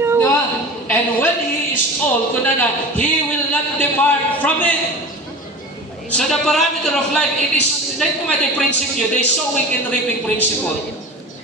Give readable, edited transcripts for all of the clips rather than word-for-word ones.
Diba? And when he is old, kunana, he will not depart from it. So the parameter of life, it is, like kung may principle, the sowing and reaping principle.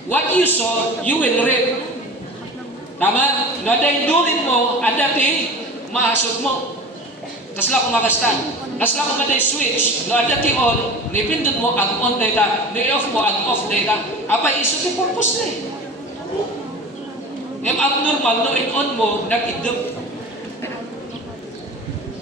What you sow, you will reap. Tama? Nadaindulin mo, ang dati, maasot mo. Tas lang kung makastan. Tas lang kung maday switch, no ang dati on, nipindot mo ang on data, ni-off mo ang off data. Apay, iso yung purpose na eh. Yung abnormal, no in-on mo, nag-idog.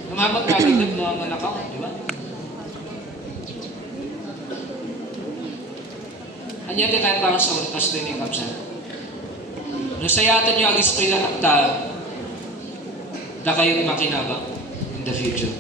Namamag nag-idog no ang anak ako, di ba? Anya di kaya parang sa ulitas din yung kapsa. No sayatan nyo agis ko yung akta, na kayo makinabang in the future.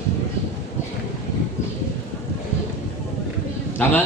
Tama?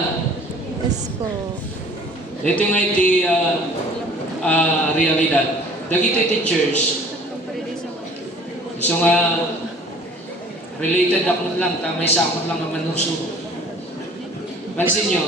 Yes po. Ito nga iti realidad. Dagiti teachers. So nga, related ako lang, may sakot lang naman nuso. Pansin nyo,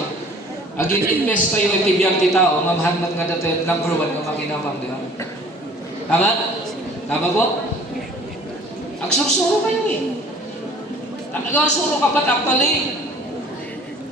agin invest tayo iti biyang ti tao, mamahanmat nga dati number one nga makinabang, di ba? Tama? Tama po? Ang sursuro kayo eh. Ang suro ka ba't actually?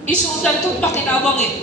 Isudan itong pakinabang eh.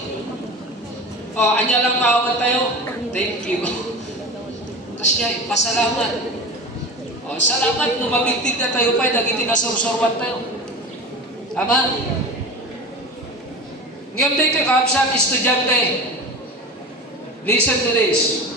O, anya lang maawat tayo. Thank you. Kasi pasalamat. O, salamat no mabigtig na tayo pa, nagiti na sursurwan tayo. Tama? Ngayon tayo kay kapsang estudyante. Listen to this.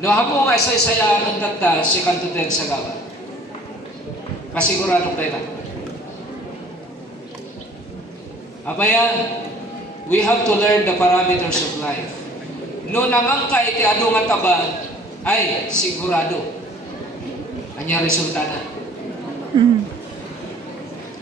No, hamo nga isa-isaya ng ganda si Kantuter sa gawa. Kasigurado tayo na. Abaya, we have to learn the parameters of life. No nangangka iti adu nga taba, ay sigurado. Anya resulta na.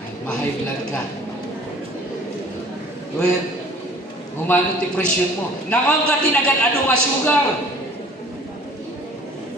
Ay, ma-high blood ka. Well, humano ti presyon mo. Nangangka tinagan adu nga sugar.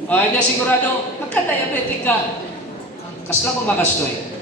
Ay, anya sigurado, magka-diabetic ka. Kasla kung makastoy.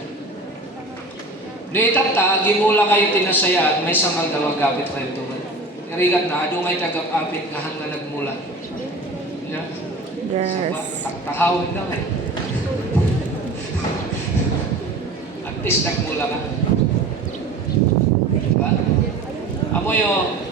Dito ta, gimula kayo tinasaya at may sangal daw gabit kayo tuman. Irigat na, ado ngay tagap-apit nga hanggang nagmula. Yeah? Yes. Tahawin na eh. At least nagmula ka. Diba? Amo yung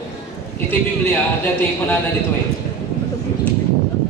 iti Biblia, dati ko na dito eh.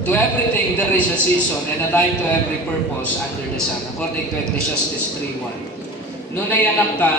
To everything there is a season and a time to every purpose under the sun, according to Ecclesiastes 3:1. Noon ay anak ka,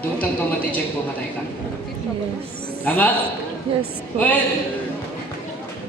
doon tang tumatijek pumatay ka. Yes. Tama? Yes po. Well,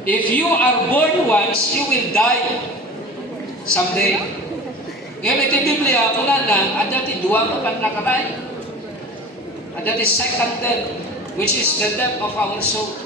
if you are born once, you will die someday. Ngayon iti Biblia, kung na, adati duwa mo pan nakatay. Adati second death, which is the death of our soul.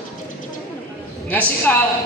Nga si ka,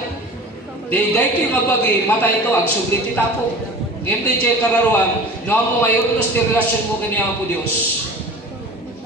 day kayo mabagi, matay ito, ang subliti tapo. Ngayon tayo siya kararuan, no mo ngayon nos ti relasyon mo kaniya po Diyos.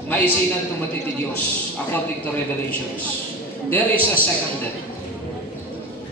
Maisinan tumatiti Diyos, according to Revelations. There is a second death.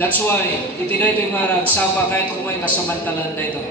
That's why, itinay ito yung mga nagsama kahit kung may kasamantalan na ito.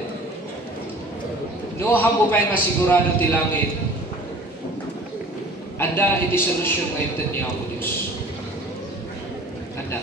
No, hamo pa yung masigurado ti langit. Anda, iti solusyon ngayon niya po Diyos. Anda.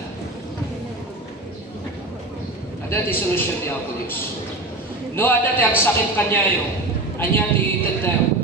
Anda, iti solusyon niya po Diyos. No, ada ti ang sakit kanya yung anya ti tayo.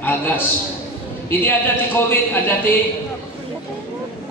Agas. Hindi ada ti COVID, ada ti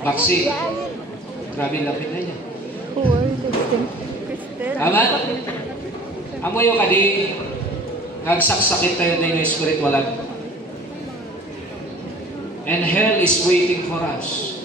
vaccine. Grabe lapit na niya. Tama? Amo yung kadi nagsaksakit tayo na yung spiritual. And hell is waiting for us.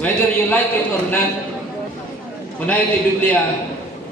Whether you like it or not, kunay ti Biblia,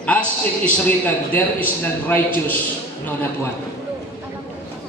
as it is written, there is none righteous, no not one.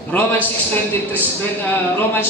Romans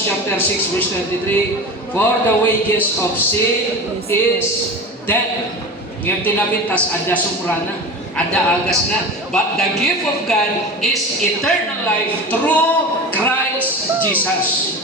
chapter 6 verse 23, for the wages of sin is death. Ngayon tinabintas, ada sumrana, ada agas na. But the gift of God is eternal life through Christ Jesus.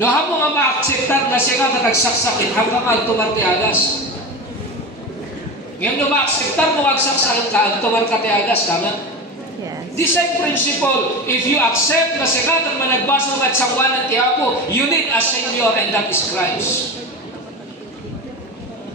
No, hamo nga ma-acceptar na siya nga nagsaksakit hanggang magtumar ti agas. Ngayon nung ma-acceptar mo magsaksakin ka, ang tumar ka ti agas, tama? Yes. The same principle, if you accept na si Kadang managbasa at sangwanan ti Apo, you need a Savior and that is Christ.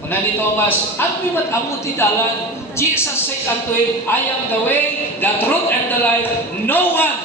Kuna ni Thomas, ang pimat amuti dalan, Jesus said unto him, I am the way, the truth, and the life. No one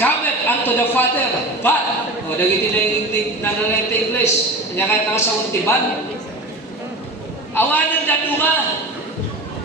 cometh unto the Father, but, o, dagiti na English, kanya kahit sa untiban, awanan na duma.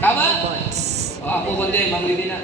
Tama? O, ako kundi, manglili na.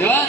Di ba?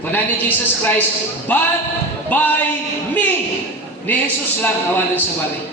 Kuna ni Jesus Christ, but by me. Ni Jesus lang awanan sa bali.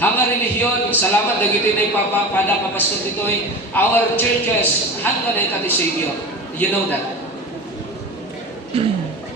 Hanga relihiyon, salamat dagiti na ipapapada kapastor dito our churches, hanga na itati Savior. You know that.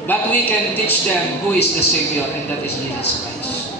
But we can teach them who is the Savior, and that is Jesus Christ.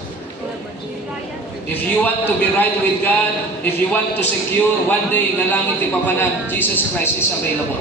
If you want to be right with God, if you want to secure one day na langit ipapanag, Jesus Christ is available.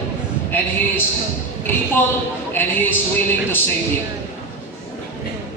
And He is able and He is willing to save you.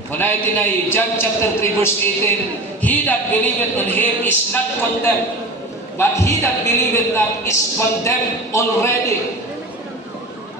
Kuna itinay, John chapter 3 verse 18, He that believeth on Him is not condemned, but he that believeth not is condemned already.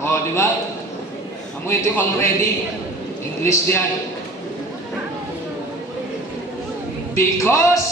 O, di ba? Amo ito already. English diyan. Because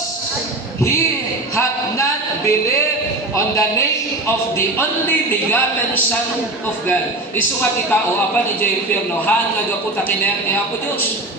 he hath not believed on the name of the only begotten Son of God. Isukat itao, apa ni J. Infierno, haan nga gaputa kiner ni Apo Diyos.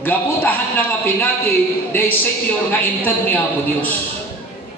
Gaputahan na nga pinati, they Savior nga intad ni Apo Diyos.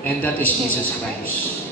And that is Jesus Christ.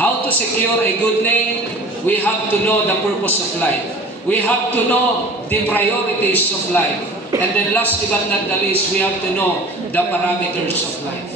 How to secure a good name? We have to know the purpose of life. We have to know the priorities of life. And then last but not the least, we have to know the parameters of life.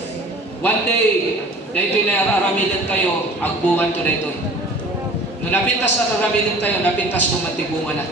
One day, dahito na aramidan tayo, agbungan to dahito. Nung napintas na aramidan tayo, napintas kung matibungan na.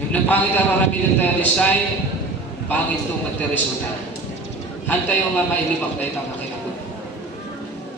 Nung napangit na aramidan tayo this time, pangit itong magderesulta. Hantayo nga mailibak na itang makinabot.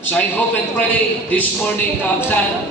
So I hope and pray this morning, kaabsan,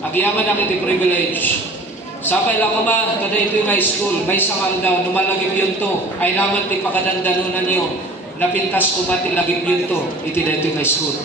agyaman namin the privilege. Sapay lang ko ma, kada ito yung high school, may sangal daw, numalagip yun to, ay naman may pakadandalunan niyo, napintas ko mati lagip yun to, ito na ito yung high school.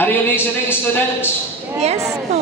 Are you listening, students? Yes po.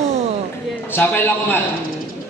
Sapay lang ko ma,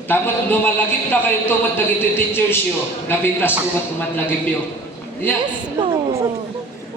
tapos numalagip na kayo tumad na ito teachers yun, napintas ko mat lagip yun. Yes po.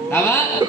Tama?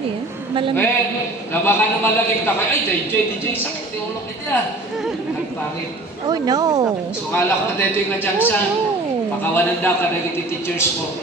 Yeah. Malamig. Na baka numalagip na kayo, ay, DJ, sakit yung ulok nila. Ang pangit. Oh no. So kala ko na dito yung nadyansan. Pakawanan da ka nagiti teachers mo.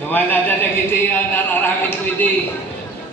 Nawala na nagiti nararamit ko hindi.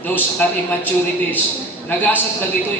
Those are immaturities. Nag-asat na dito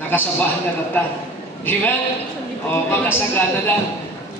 nakasabahan na nata. Amen? O makasagana na.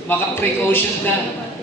Maka-precaution na.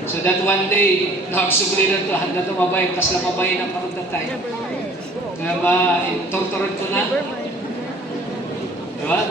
So that one day, nakasublinan to, handa to mabayan, kasla mabayan ang karundan tayo. Kaya ma-torturan ko na. Diba?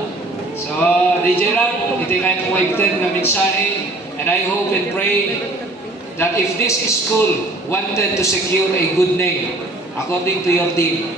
So, DJ lang, ito kayo kuwaigtan na mensahe, and I hope and pray that if this school wanted to secure a good name, according to your team,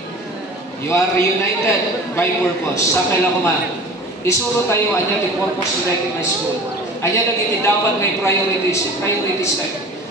you are united by purpose. Sa kaila ko man, isuro tayo, anya the purpose to my school. Anya nagiti dapat may priorities tayo.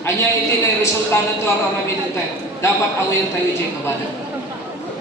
Anya iti na resulta na ito araminan tayo. Dapat aware tayo dyan kabanan.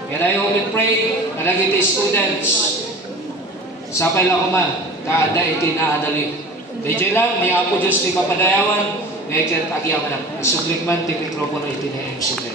Kaya I hope and pray na nagiti students, sapay lang ko man, kaada iti naadali. DJ lang, ni Apo Diyos ni Papadayawan, ngayon kaya tagyaman lang. Sublik man, ti mikropono iti na MC.